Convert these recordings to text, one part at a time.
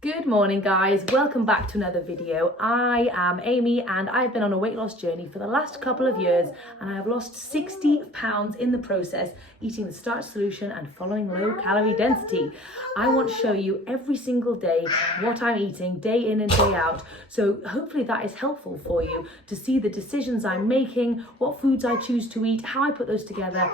Good morning guys, welcome back to another video. I am Amy and I've been on a weight loss journey for the last couple of years and I have lost 60 pounds in the process eating the Starch Solution and following low calorie density. I want to show you every single day what I'm eating day in and day out, so hopefully that is helpful for you to see the decisions I'm making, what foods I choose to eat, how I put those together,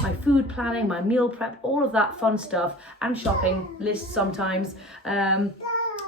my food planning, my meal prep, all of that fun stuff, and shopping lists sometimes.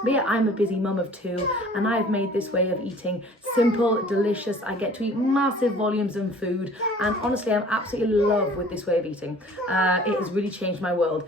But yeah, I'm a busy mum of two and I've made this way of eating simple, delicious. I get to eat massive volumes of food and honestly I'm absolutely in love with this way of eating. It has really changed my world.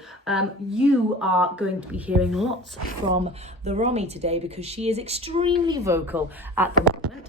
You are going to be hearing lots from the Romy today because she is extremely vocal at the moment.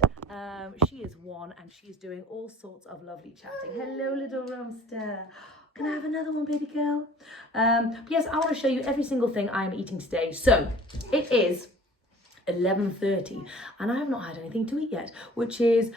She is one and she is doing all sorts of lovely chatting. Hello little Romster. Can I have another one, baby girl? Yes, I want to show you every single thing I'm eating today. So it is 11:30 and I have not had anything to eat yet, which is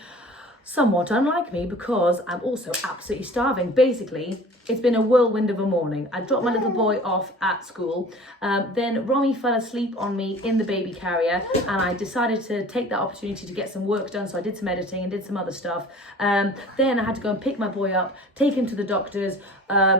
somewhat unlike me because I'm also absolutely starving. Basically, it's been a whirlwind of a morning. I dropped my little boy off at school. Then Romy fell asleep on me in the baby carrier and I decided to take that opportunity to get some work done. So I did some editing and did some other stuff. Then I had to go and pick my boy up, take him to the doctor's.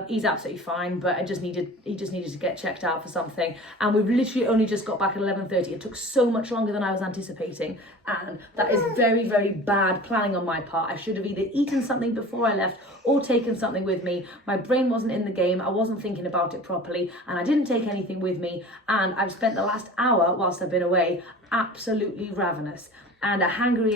He's absolutely fine, but he just needed to get checked out for something. And we've literally only just got back at 11:30. It took so much longer than I was anticipating. And that is very, very bad planning on my part. I should have either eaten something before I left or taken something with me. My brain wasn't in the game. I wasn't thinking about it properly and I didn't take anything with me. And I've spent the last hour whilst I've been away absolutely ravenous. And a hangry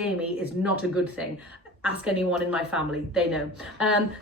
Amy is not a good thing. Ask anyone in my family, they know.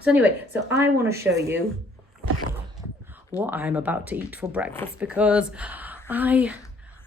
So anyway, so I want to show you what I'm about to eat for breakfast because I'm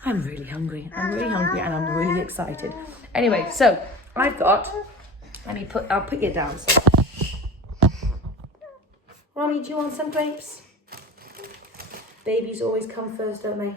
really hungry. I'm really hungry and I'm really excited. Anyway, so I've got, I'll put you down. So. Romy, do you want some grapes? Babies always come first, don't they?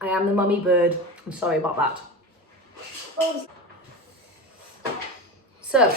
I am the mummy bird. I'm sorry about that. So,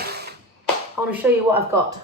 I want to show you what I've got.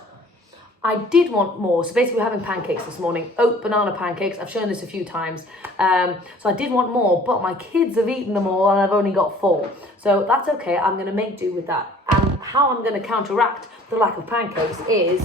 I did want more. So basically we're having pancakes this morning. Oat banana pancakes. I've shown this a few times. So I did want more, but my kids have eaten them all and I've only got 4. So that's okay. I'm going to make do with that. And how I'm going to counteract the lack of pancakes is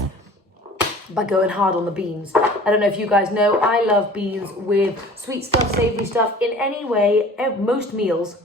by going hard on the beans. I don't know if you guys know, I love beans with sweet stuff, savoury stuff, in any way, most meals.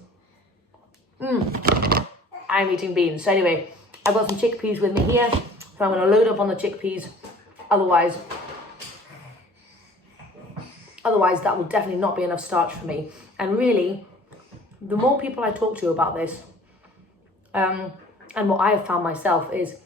I'm eating beans. So anyway, I've got some chickpeas with me here, so I'm going to load up on the chickpeas. Otherwise that will definitely not be enough starch for me. And really, the more people I talk to about this, and what I have found myself is,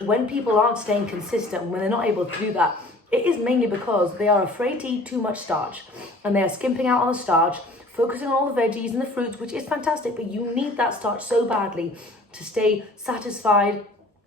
when people aren't staying consistent, when they're not able to do that, it is mainly because they are afraid to eat too much starch and they are skimping out on the starch, focusing on all the veggies and the fruits, which is fantastic, but you need that starch so badly to stay satisfied,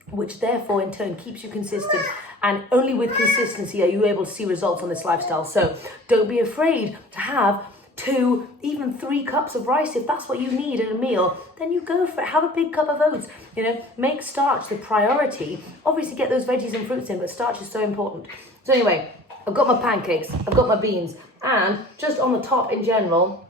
which therefore in turn keeps you consistent. And only with consistency are you able to see results on this lifestyle. So don't be afraid to have 2, even 3 cups of rice. If that's what you need in a meal, then you go for it. Have a big cup of oats. You know, make starch the priority. Obviously get those veggies and fruits in, but starch is so important. So anyway, I've got my pancakes, I've got my beans, and just on the top in general,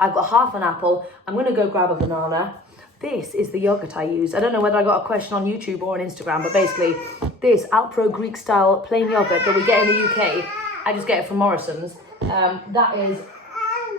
I've got half an apple. I'm going to go grab a banana. This is the yogurt I use. I don't know whether I got a question on YouTube or on Instagram, but basically this Alpro Greek style plain yogurt that we get in the UK, I just get it from Morrison's. That is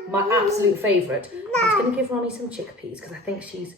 my absolute favourite. I'm just going to give Romy some chickpeas because I think she's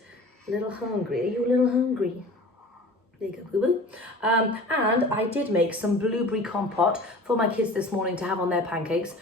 a little hungry. Are you a little hungry? There you go, boo-boo. And I did make some blueberry compote for my kids this morning to have on their pancakes.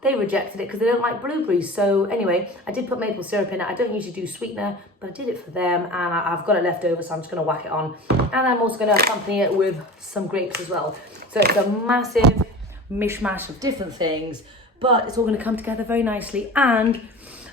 They rejected it because they don't like blueberries. So anyway, I did put maple syrup in it. I don't usually do sweetener, but I did it for them and I've got it left over, so I'm just going to whack it on. And I'm also going to accompany it with some grapes as well. So it's a massive mishmash of different things, but it's all going to come together very nicely. And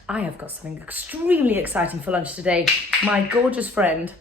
I have got something extremely exciting for lunch today. My gorgeous friend,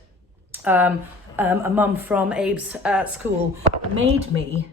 a mum from Abe's school, made me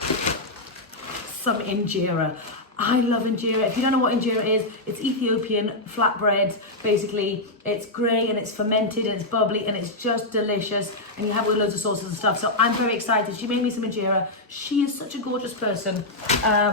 some injera. I love injera. If you don't know what injera is, it's Ethiopian flatbread. Basically, it's grey and it's fermented and it's bubbly and it's just delicious. And you have it with loads of sauces and stuff. So I'm very excited. She made me some injera. She is such a gorgeous person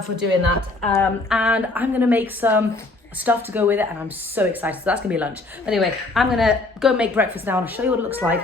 for doing that. And I'm going to make some stuff to go with it. And I'm so excited. So that's going to be lunch. Anyway, I'm going to go make breakfast now and I'll show you what it looks like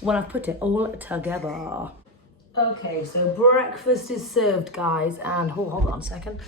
when I've put it all together. Okay, so breakfast is served, guys. And hold on a second.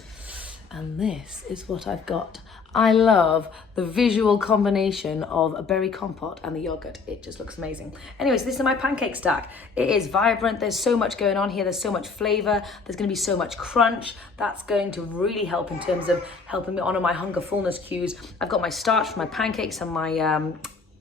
And this is what I've got. I love the visual combination of a berry compote and the yogurt. It just looks amazing. Anyway, so this is my pancake stack. It is vibrant. There's so much going on here. There's so much flavor. There's going to be so much crunch. That's going to really help in terms of helping me honor my hunger fullness cues. I've got my starch for my pancakes and my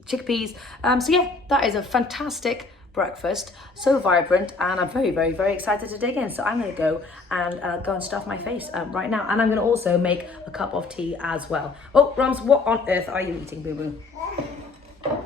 chickpeas. So yeah, that is a fantastic breakfast, so vibrant, and I'm very, very, very excited to dig in. So I'm going to go and stuff my face right now, and I'm going to also make a cup of tea as well. Oh, Rams, what on earth are you eating, boo boo?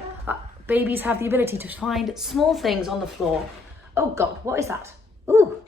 Babies have the ability to find small things on the floor. Oh God, what is that? Ooh,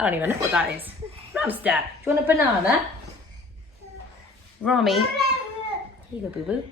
I don't even know what that is. Ramster, do you want a banana? Rami, here you go, boo boo.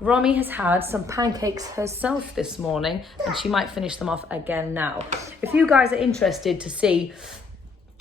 Romy has had some pancakes herself this morning and she might finish them off again now. If you guys are interested to see,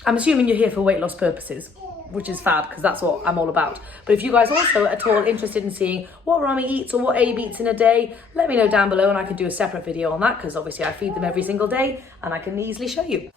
I'm assuming you're here for weight loss purposes, which is fab because that's what I'm all about. But if you guys also at all interested in seeing what Romy eats or what Abe eats in a day, let me know down below and I can do a separate video on that because obviously I feed them every single day and I can easily show you.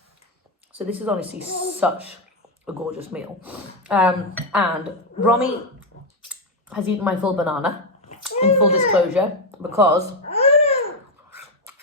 So this is honestly such a gorgeous meal. And Romy has eaten my full banana. In full disclosure, because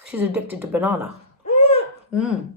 she's addicted to banana. There you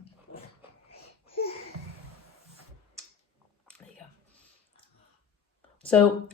go. So,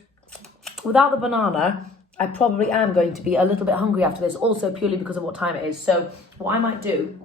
without the banana, I probably am going to be a little bit hungry after this, also purely because of what time it is. So, what I might do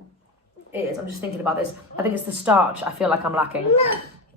is, I'm just thinking about this, I think it's the starch I feel like I'm lacking.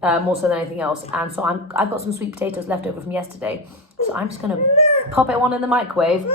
More so than anything else. And so I've got some sweet potatoes left over from yesterday. So I'm just going to pop it on in the microwave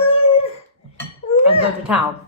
and go to town.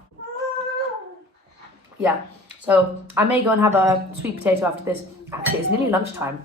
Yeah, so I may go and have a sweet potato after this. Actually, it's nearly lunchtime.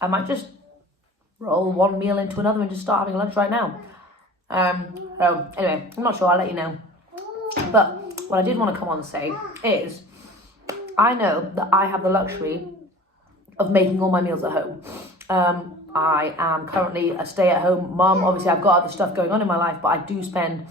I might just roll one meal into another and just start having lunch right now. So anyway, I'm not sure. I'll let you know. But what I did want to come on and say is I know that I have the luxury of making all my meals at home. I am currently a stay-at-home mum. Obviously, I've got other stuff going on in my life, but I do spend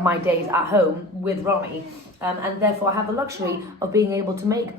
my days at home with Romy. And therefore, I have the luxury of being able to make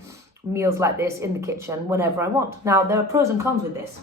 meals like this in the kitchen whenever I want. Now, there are pros and cons with this.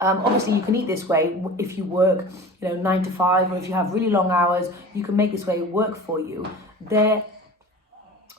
Obviously, you can eat this way if you work, 9 to 5, or if you have really long hours, you can make this way work for you.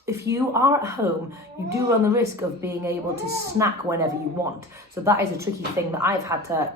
If you are at home, you do run the risk of being able to snack whenever you want. So that is a tricky thing that I've had to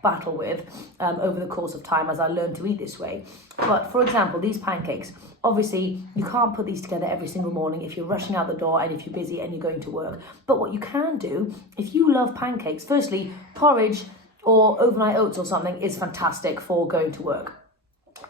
battle with over the course of time as I learned to eat this way. But for example, these pancakes, obviously you can't put these together every single morning if you're rushing out the door and if you're busy and you're going to work. But what you can do, if you love pancakes, firstly, porridge or overnight oats or something is fantastic for going to work,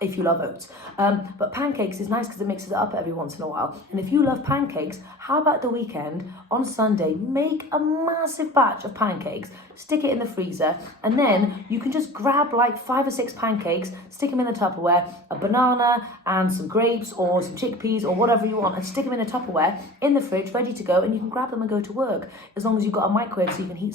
if you love oats. But pancakes is nice because it mixes it up every once in a while. And if you love pancakes, how about the weekend, on Sunday, make a massive batch of pancakes, stick it in the freezer, and then you can just grab like 5 or 6 pancakes, stick them in the Tupperware, a banana and some grapes or some chickpeas or whatever you want, and stick them in a Tupperware in the fridge, ready to go, and you can grab them and go to work, as long as you've got a microwave so you can heat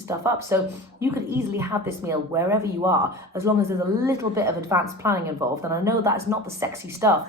stuff up. So you could easily have this meal wherever you are, as long as there's a little bit of advanced planning involved. And I know that's not the sexy stuff,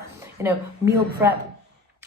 meal prep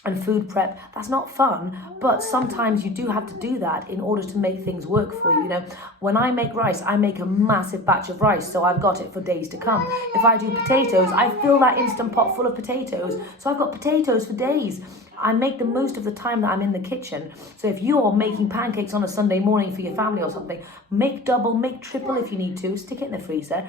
and food prep, that's not fun, but sometimes you do have to do that in order to make things work for you. When I make rice, I make a massive batch of rice, so I've got it for days to come. If I do potatoes, I fill that instant pot full of potatoes, so I've got potatoes for days. I make the most of the time that I'm in the kitchen. So if you're making pancakes on a Sunday morning for your family or something, make double, make triple if you need to, stick it in the freezer,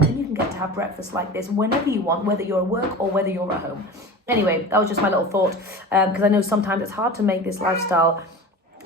and you can get to have breakfast like this whenever you want, whether you're at work or whether you're at home. Anyway, that was just my little thought, because I know sometimes it's hard to make this lifestyle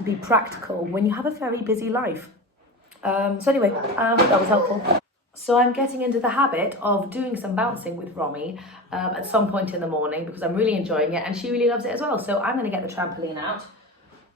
be practical when you have a very busy life. So anyway, I hope that was helpful. So I'm getting into the habit of doing some bouncing with Romy at some point in the morning because I'm really enjoying it and she really loves it as well. So I'm going to get the trampoline out.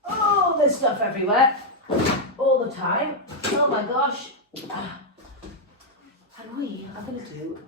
Oh, there's stuff everywhere. all the time. Oh my gosh. And we are going to do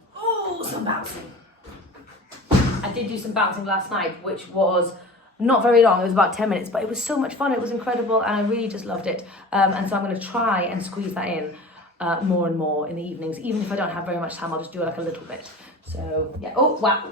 some bouncing. I did do some bouncing last night, which was not very long. It was about 10 minutes, but it was so much fun. It was incredible, and I really just loved it. And so I'm going to try and squeeze that in more and more in the evenings. Even if I don't have very much time, I'll just do it like a little bit. So yeah. Oh wow.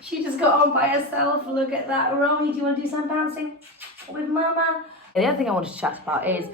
She just got on by herself. Look at that. Romy, do you want to do some bouncing with Mama? And the other thing I wanted to chat about is,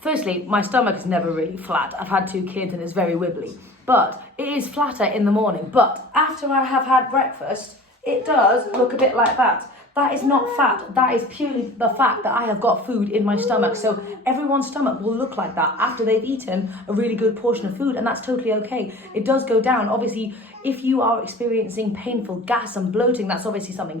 firstly, my stomach is never really flat. I've had 2 kids and it's very wibbly. But it is flatter in the morning. But after I have had breakfast, it does look a bit like that. That is not fat. That is purely the fact that I have got food in my stomach. So everyone's stomach will look like that after they've eaten a really good portion of food, and that's totally okay. It does go down. Obviously, if you are experiencing painful gas and bloating, that's obviously something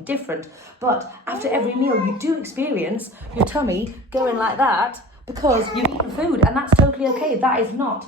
different. But after every meal, you do experience your tummy going like that because you've eaten food, and that's totally okay. That is not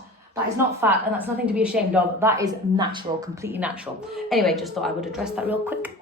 fat, and that's nothing to be ashamed of. That is natural, completely natural. Anyway, just thought I would address that real quick.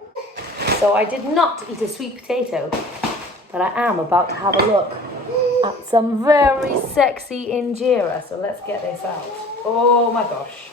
So I did not eat a sweet potato, but I am about to have a look at some very sexy injera. So let's get this out. Oh my gosh.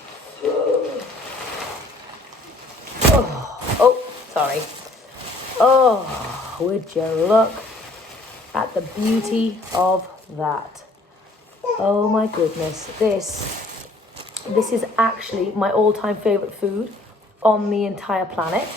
Oh, sorry. Oh, would you look at the beauty of that? Oh my goodness, this is actually my all-time favorite food on the entire planet.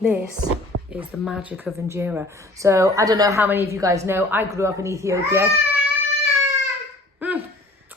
This is the magic of injera. So I don't know how many of you guys know, I grew up in Ethiopia.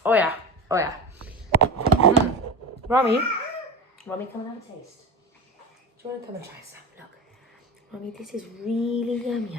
Oh yeah. Romy, come and have a taste. Do you want to come and try some? Look, Romy, this is really yum.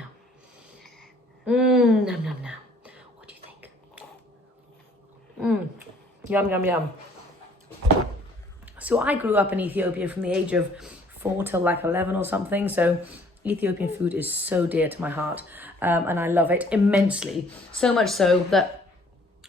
Nom. What do you think? Yum. So I grew up in Ethiopia from the age of 4 till like 11 or something. So Ethiopian food is so dear to my heart, and I love it immensely. So much so that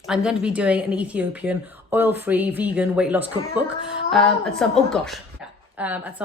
I'm going to be doing an Ethiopian oil-free vegan weight loss cookbook at some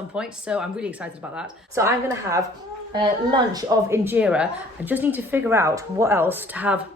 point. So I'm really excited about that. So I'm going to have lunch of injera. I just need to figure out what else to have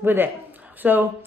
with it. So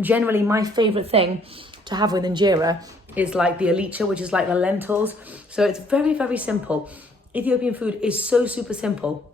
generally my favorite thing to have with injera is like the alicha, which is like the lentils. So it's very, very simple. Ethiopian food is so super simple.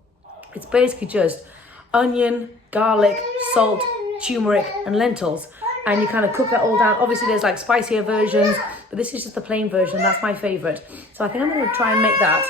It's basically just onion, garlic, salt, turmeric, and lentils. And you kind of cook that all down. Obviously there's like spicier versions, but this is just the plain version. That's my favorite. So I think I'm going to try and make that.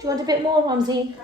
Do you want a bit more, Ramsey?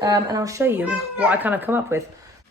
And I'll show you what I kind of come up with.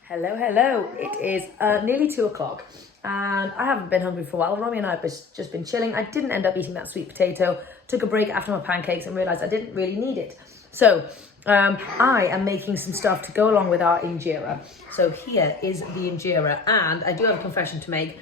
Hello. It is nearly 2 o'clock. And I haven't been hungry for a while. Romy and I have just been chilling. I didn't end up eating that sweet potato. Took a break after my pancakes and realised I didn't really need it. So I am making some stuff to go along with our injera. So here is the injera. And I do have a confession to make.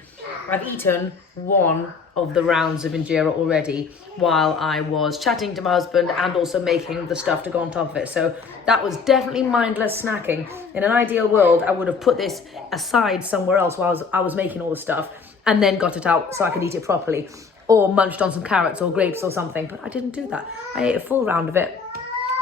I've eaten one of the rounds of injera already while I was chatting to my husband and also making the stuff to go on top of it. So that was definitely mindless snacking. In an ideal world, I would have put this aside somewhere else while I was making all the stuff and then got it out so I could eat it properly, or munched on some carrots or grapes or something. But I didn't do that. I ate a full round of it,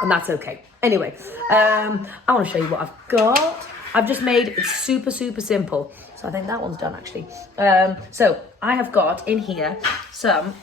and that's okay. Anyway, I want to show you what I've got. I've just made it super, super simple. So I think that one's done actually. So I have got in here some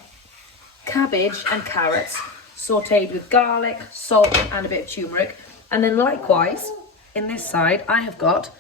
cabbage and carrots sauteed with garlic, salt, and a bit of turmeric. And then likewise, in this side, I have got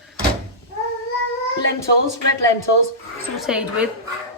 lentils, red lentils, sauteed with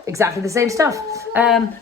exactly the same stuff.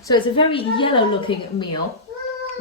So it's a very yellow looking meal,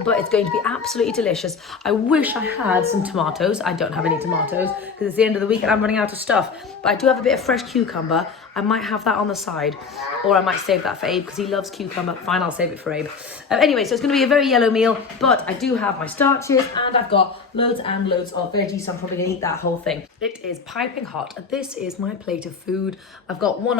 but it's going to be absolutely delicious. I wish I had some tomatoes. I don't have any tomatoes because it's the end of the week and I'm running out of stuff. But I do have a bit of fresh cucumber. I might have that on the side, or I might save that for Abe because he loves cucumber. Fine, I'll save it for Abe. Anyway, so it's going to be a very yellow meal, but I do have my starches and I've got loads and loads of veggies, so I'm probably going to eat that whole thing. It is piping hot. This is my plate of food. I've got one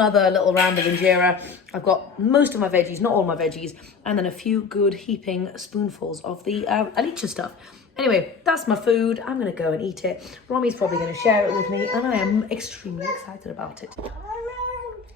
other little round of injera. I've got most of my veggies, not all my veggies, and then a few good heaping spoonfuls of the alicha stuff. Anyway, that's my food. I'm going to go and eat it. Romy's probably going to share it with me, and I am extremely excited about it.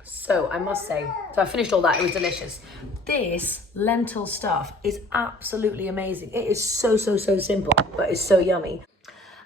So I must say, so I finished all that, it was delicious. This lentil stuff is absolutely amazing. It is so simple, but it's so yummy.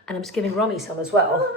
And I'm just giving Romy some as well.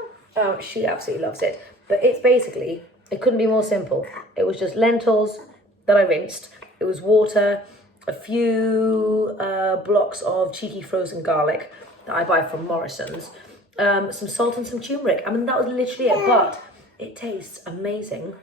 She absolutely loves it. But it's basically, it couldn't be more simple. It was just lentils that I rinsed. It was water, a few blocks of cheeky frozen garlic that I buy from Morrison's, some salt and some turmeric. I mean, that was literally it, but it tastes amazing.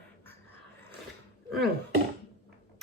And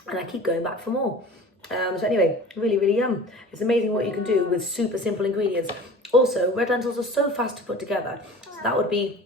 I keep going back for more. So anyway, really yum. It's amazing what you can do with super simple ingredients. Also, red lentils are so fast to put together. So that would be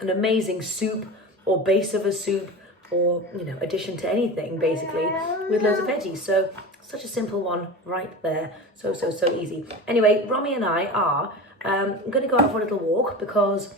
an amazing soup or base of a soup or, you know, addition to anything basically with loads of veggies. So such a simple one right there. So easy. Anyway, Romy and I are going to go out for a little walk because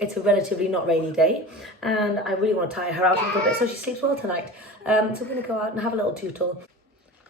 it's a relatively not rainy day and I really want to tire her out a little bit so she sleeps well tonight. So we're going to go out and have a little tootle.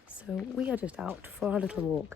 So we are just out for our little walk,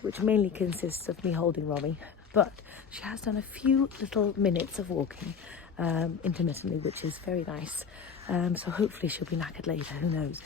which mainly consists of me holding Romy, but she has done a few little minutes of walking intermittently, which is very nice. So hopefully she'll be knackered later, who knows.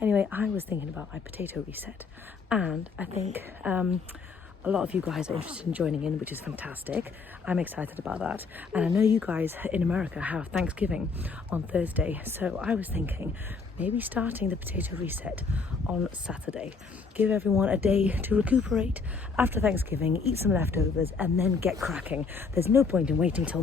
Anyway, I was thinking about my potato reset, and I think a lot of you guys are interested in joining in, which is fantastic. I'm excited about that. And I know you guys in America have Thanksgiving on Thursday. So I was thinking maybe starting the potato reset on Saturday. Give everyone a day to recuperate after Thanksgiving, eat some leftovers, and then get cracking. There's no point in waiting till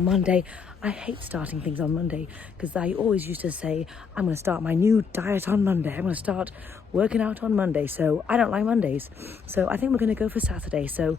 Monday. I hate starting things on Monday because I always used to say, I'm going to start my new diet on Monday. I'm going to start working out on Monday. So I don't like Mondays. So I think we're going to go for Saturday. So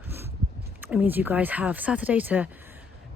it means you guys have Saturday to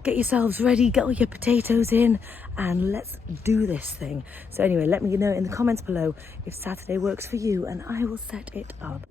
get yourselves ready, get all your potatoes in, and let's do this thing. So anyway, let me know in the comments below if Saturday works for you and I will set it up.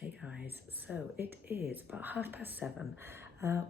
Hey guys, so it is about 7:30,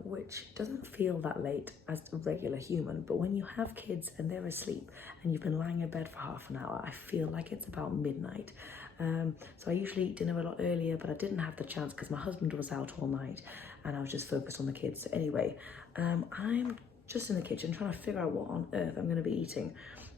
which doesn't feel that late as a regular human, but when you have kids and they're asleep and you've been lying in bed for half an hour, I feel like it's about midnight. So I usually eat dinner a lot earlier, but I didn't have the chance because my husband was out all night and I was just focused on the kids. So anyway, I'm just in the kitchen trying to figure out what on earth I'm going to be eating.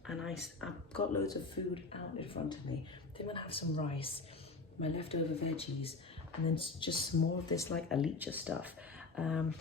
And I've got loads of food out in front of me. I think I'm going to have some rice, my leftover veggies, and then just some more of this like Alicia stuff. And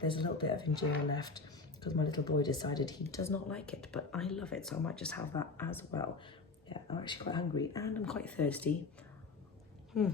there's a little bit of injera left because my little boy decided he does not like it, but I love it, so I might just have that as well. Yeah, I'm actually quite hungry and I'm quite thirsty. So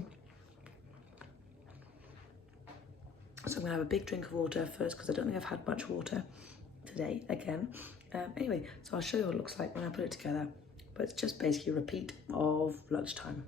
I'm gonna have a big drink of water first because I don't think I've had much water today again. Anyway, so I'll show you what it looks like when I put it together, but it's just basically a repeat of lunchtime.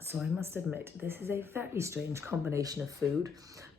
So I must admit, this is a very strange combination of food,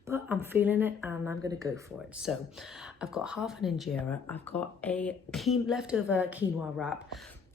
but I'm feeling it and I'm gonna go for it. So I've got half an injera, I've got a leftover quinoa wrap,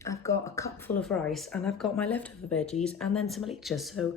I've got a cup full of rice, and I've got my leftover veggies and then some Alicia. So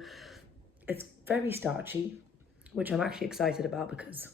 it's very starchy, which I'm actually excited about because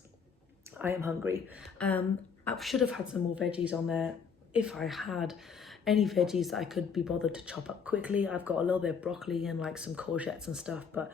I am hungry. I should have had some more veggies on there if I had any veggies that I could be bothered to chop up quickly. I've got a little bit of broccoli and like some courgettes and stuff, but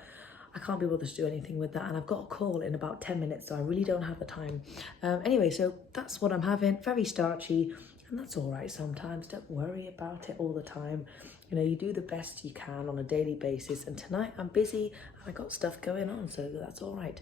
I can't be bothered to do anything with that. And I've got a call in about 10 minutes, so I really don't have the time. Anyway, so that's what I'm having, very starchy. And that's all right sometimes. Don't worry about it all the time. You know, you do the best you can on a daily basis. And tonight I'm busy and I got stuff going on, so that's all right.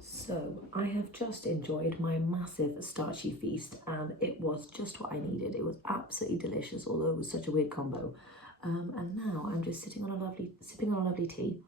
So I have just enjoyed my massive starchy feast and it was just what I needed. It was absolutely delicious, although it was such a weird combo. And now I'm just sipping on a lovely tea.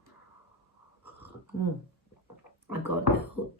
I've got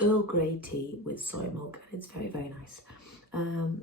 Earl Grey tea with soy milk and it's very nice.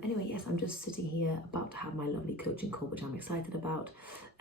Anyway, yes, I'm just sitting here about to have my lovely coaching call, which I'm excited about.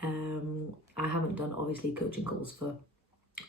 I haven't done obviously coaching calls for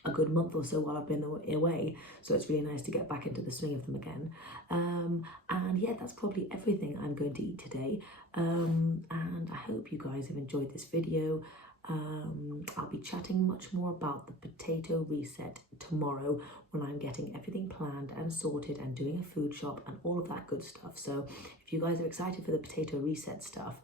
a good month or so while I've been away, so it's really nice to get back into the swing of them again. And yeah, that's probably everything I'm going to eat today. And I hope you guys have enjoyed this video. I'll be chatting much more about the potato reset tomorrow when I'm getting everything planned and sorted and doing a food shop and all of that good stuff. So if you guys are excited for the potato reset stuff,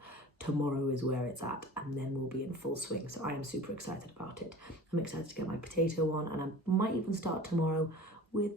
tomorrow is where it's at, and then we'll be in full swing. So I am super excited about it. I'm excited to get my potato on, and I might even start tomorrow with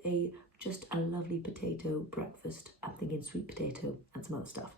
just a lovely potato breakfast. I'm thinking sweet potato and some other stuff.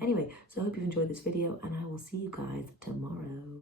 Anyway, so I hope you've enjoyed this video, and I will see you guys tomorrow.